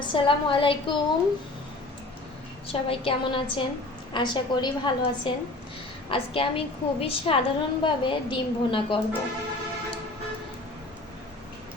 আসসালামু আলাইকুম। সবাই কেমন আছেন? আশা করি ভালো আছেন। আজকে আমি খুবই সাধারণভাবে ডিম ভুনা করব।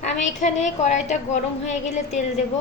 আমি এখানে কড়াইটা গরম হয়ে গেলে তেল দেব।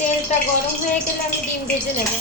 তেলটা গরম হয়ে গেলে আমি ডিম ভেজে নেব।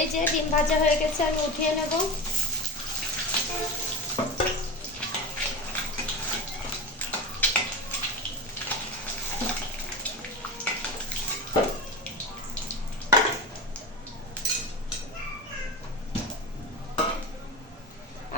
এই যে ডিম ভাজা হয়ে গেছে, আমি উঠিয়ে নেব।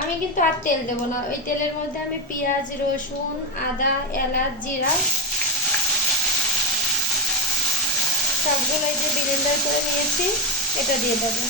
আমি কিন্তু আর তেল দেব না, ওই তেলের মধ্যে আমি পেঁয়াজ, রসুন, আদা, এলাচ, জিরা সবগুলো এই যে ব্লেন্ডার করে নিয়েছি, এটা দিয়ে দেবো।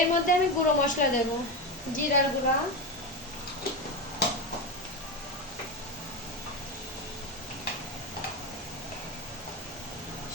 এর মধ্যে আমি গুঁড়ো মশলা দেব। জিরার গুঁড়া,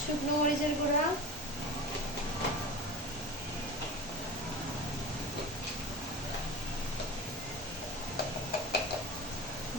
শুকনো মরিচের গুঁড়া,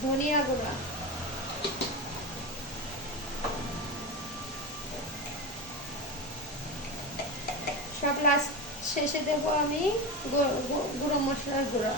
ধনিয়া গুঁড়া, সব লাস্ট শেষে দেব আমি গুঁড়ো মশলার গুঁড়া।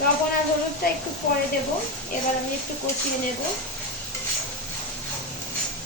লবণ আর হলুদটা একটু পরে দেব। এবার আমি একটু কষিয়ে নেব।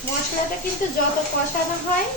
মশলাটা কিন্তু যত কষানো হয়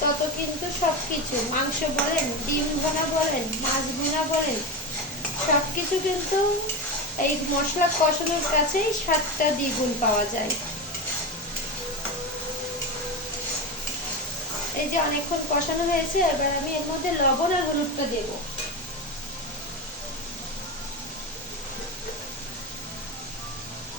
তত কিন্তু সবকিছু, মাংস বলেন, ডিম ভুনা বলেন, মাছ ভুনা বলেন, সবকিছু কিন্তু এই মশলা কষানোর কাছেই স্বাদটা দ্বিগুণ পাওয়া যায়। এই যে অনেকক্ষণ কষানো হয়েছে, এবার আমি এর মধ্যে লবণ আর হলুদটা দেব।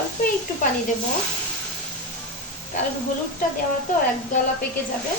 অল্প একটু পানি দেব, কারণ হলুদটা দেওয়া তো এক গলা পেকে যাবে।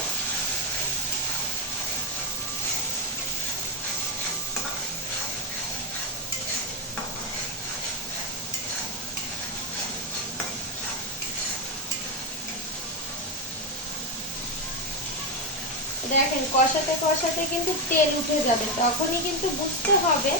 দেখেন কষাতে কষাতে কিন্তু তেল উঠে যাবে, তখনই কিন্তু বুঝতে হবে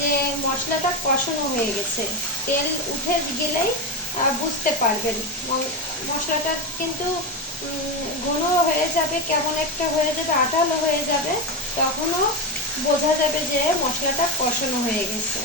যে মশলাটা কষানো হয়ে গেছে। তেল উঠে গেলেই বুঝতে পারবেন মশলাটা কিন্তু ঘন হয়ে যাবে, কেমন একটা হয়ে যাবে, আঠালো হয়ে যাবে, তখনও বোঝা যাবে যে মশলাটা কষানো হয়ে গেছে।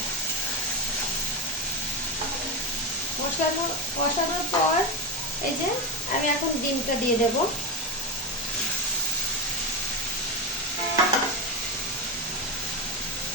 মশলা কষানোর পর এই যে আমি এখন ডিমটা দিয়ে দেব।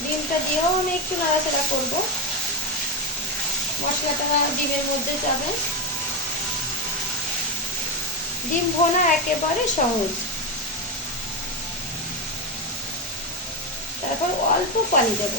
ডিমটা দিয়েও আমি একটু নাড়াচাড়া করব, মশলাটা ডিমের মধ্যে যাবে। ডিম ভোনা একেবারে সহজ। তারপর অল্প পানি দেব।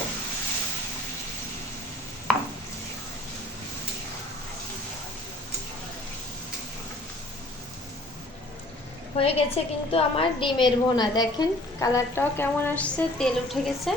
হয়ে গেছে কিন্তু আমার ডিমের ভোনা, দেখেন কালারটাও কেমন আসছে, তেল উঠে গেছে।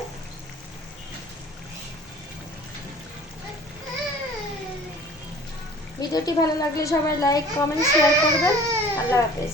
ভিডিওটি ভালো লাগলে সবাই লাইক, কমেন্ট, শেয়ার করবেন। আল্লাহ হাফেজ।